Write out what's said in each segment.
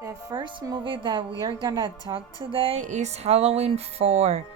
The first movie that we are gonna talk today is Halloween 4.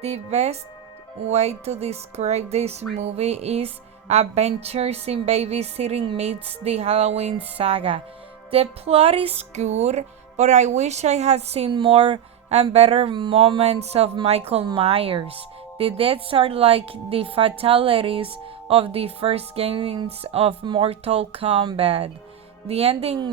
The best way to describe this movie is adventures in babysitting meets the Halloween saga. The plot is good, but I wish I had seen more and better moments of Michael Myers. The deaths are like the fatalities of the first games of Mortal Kombat. The ending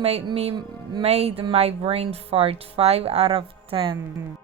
made my brain fart 5 out of 10.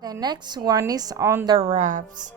The next one is On the Wraps.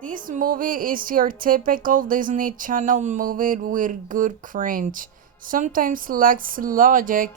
This movie is your typical Disney Channel movie with good cringe. Sometimes lacks logic,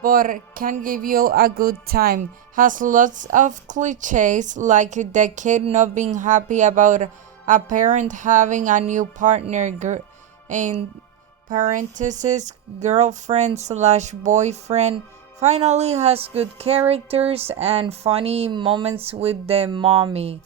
but can give you a good time. Has lots of cliches like the kid not being happy about a parent having a new partner in parenthesis girlfriend slash boyfriend. Finally has good characters and funny moments with the mommy.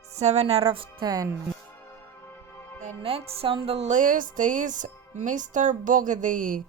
7 out of 10. The next on the list is Mr. Bugatti.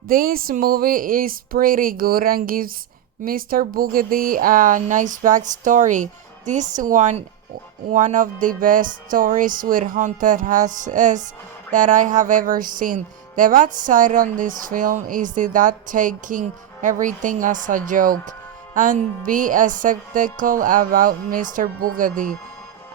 This movie is pretty good and gives Mr. Bugatti a nice backstory. This one of the best stories with haunted houses that I have ever seen. The bad side on this film is the dad taking everything as a joke and be skeptical about Mr. Bugatti,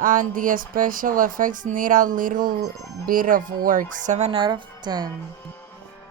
and the special effects need a little bit of work. 7 out of 10.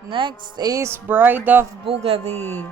Next is Bride of Bugatti.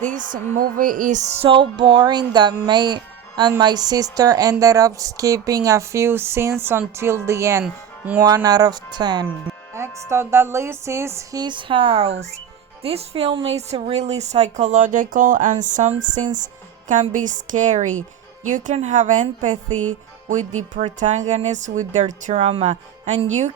This movie is so boring that my sister ended up skipping a few scenes until the end. 1 out of 10. Next on the list is His House. This film is really psychological and some scenes can be scary. You can have empathy with the protagonists with their trauma and you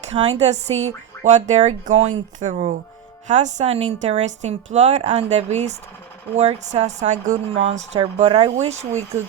kinda see what they're going through. Has an interesting plot and the beast works as a good monster, but I wish we could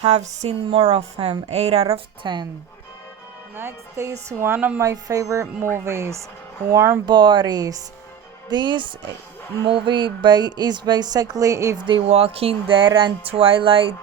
have seen more of him. 8 out of 10. Next is one of my favorite movies, Warm Bodies. This movie is basically if The Walking Dead and Twilight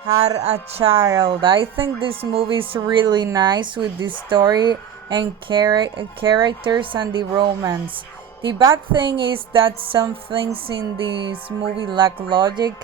had a child. I think this movie is really nice with the story and characters and the romance. The bad thing is that some things in this movie lack logic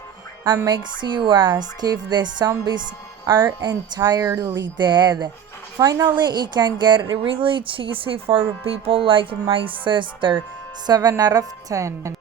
and makes you ask if the zombies are entirely dead. Finally, it can get really cheesy for people like my sister. 7 out of 10.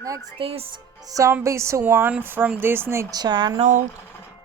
Next is Zombies 1 from Disney Channel.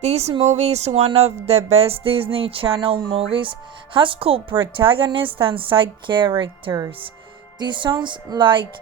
This movie is one of the best Disney Channel movies. Has cool protagonists and side characters. The songs like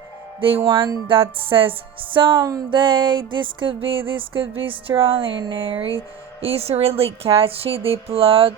the one that says someday this could be extraordinary is really catchy. The plot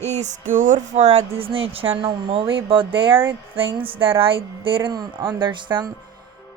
is good for a Disney Channel movie, but there are things that I didn't understand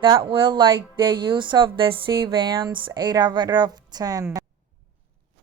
that well, like the use of the C bands. 8 out of 10.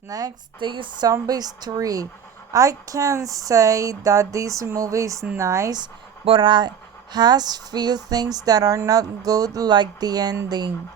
Next is Zombies 3. I can say that this movie is nice, but has few things that are not good, like the ending.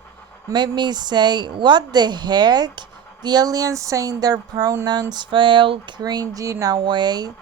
Made me say, what the heck? The aliens saying their pronouns fail, cringy in a way.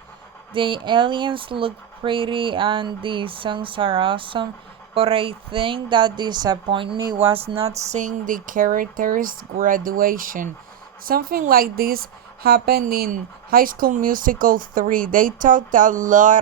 The aliens look pretty and the songs are awesome, but I think that disappointed me was not seeing the characters' graduation. Something like this happened in High School Musical 3. They talked a lot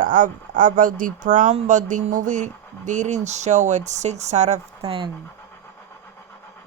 about the prom, but the movie didn't show it. 6 out of 10.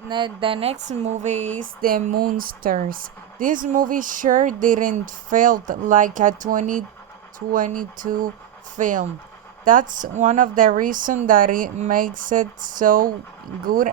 The next movie is The Monsters. This movie sure didn't feel like a 2022 film. That's one of the reasons that it makes it so good,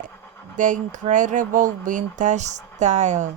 the incredible vintage style.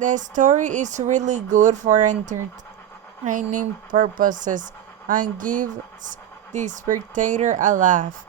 The story is really good for entertaining purposes and gives the spectator a laugh.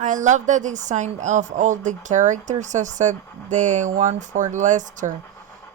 I love the design of all the characters except the one for Lester.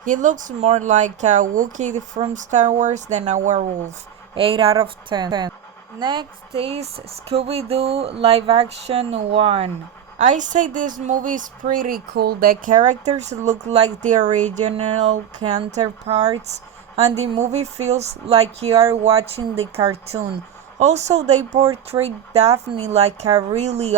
He looks more like a Wookiee from Star Wars than a werewolf. 8 out of 10. Next is Scooby-Doo Live Action 1. I say this movie is pretty cool. The characters look like the original counterparts, and the movie feels like you are watching the cartoon. Also, they portray Daphne like a really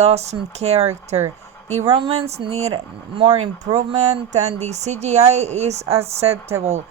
awesome character. The romance need more improvement, and the CGI is acceptable.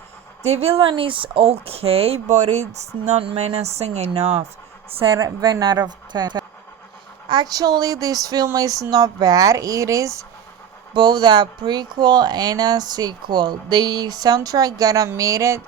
The villain is okay, but it's not menacing enough. 7 out of 10. Actually, this film is not bad. It is both a prequel and a sequel. The soundtrack got admitted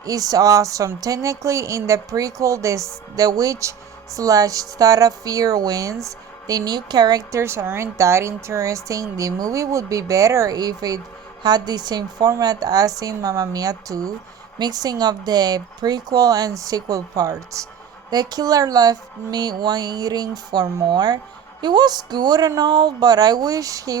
is awesome. Technically, in the prequel, the witch slash Stara Fear wins. The new characters aren't that interesting. The movie would be better if it had the same format as in Mamma Mia 2, mixing up the prequel and sequel parts. The killer left me waiting for more. It was good and all, but I wish he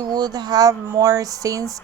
would have more scenes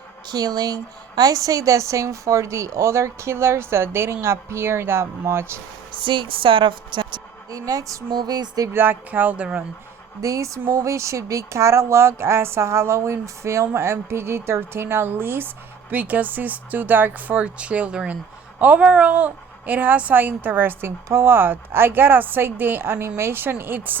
killing. I say the same for the other killers that didn't appear that much. 6 out of 10. The next movie is The Black Cauldron. This movie should be cataloged as a Halloween film and PG-13 at least because it's too dark for children. Overall, it has an interesting plot. I gotta say the animation it's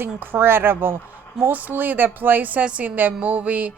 incredible. Mostly the places in the movie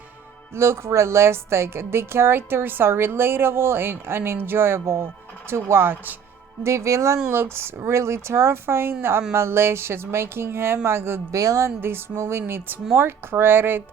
look realistic. The characters are relatable and enjoyable to watch. The villain looks really terrifying and malicious, making him a good villain. This movie needs more credit.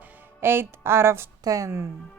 8 out of 10.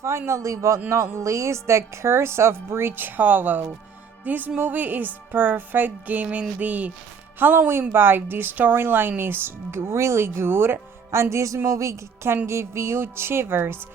Finally, but not least, The Curse of Bridge Hollow. This movie is perfect given the Halloween vibe. The storyline is really good, and this movie can give you shivers.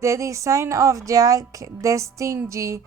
The design of Jack the Stingy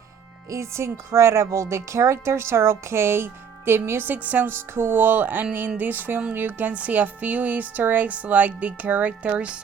is incredible. The characters are okay. The music sounds cool, and in this film you can see a few Easter eggs like the characters'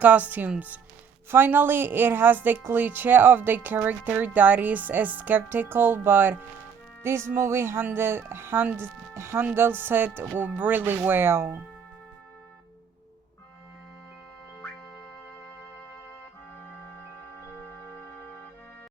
costumes. Finally, it has the cliche of the character that is skeptical, but this movie handles it really well.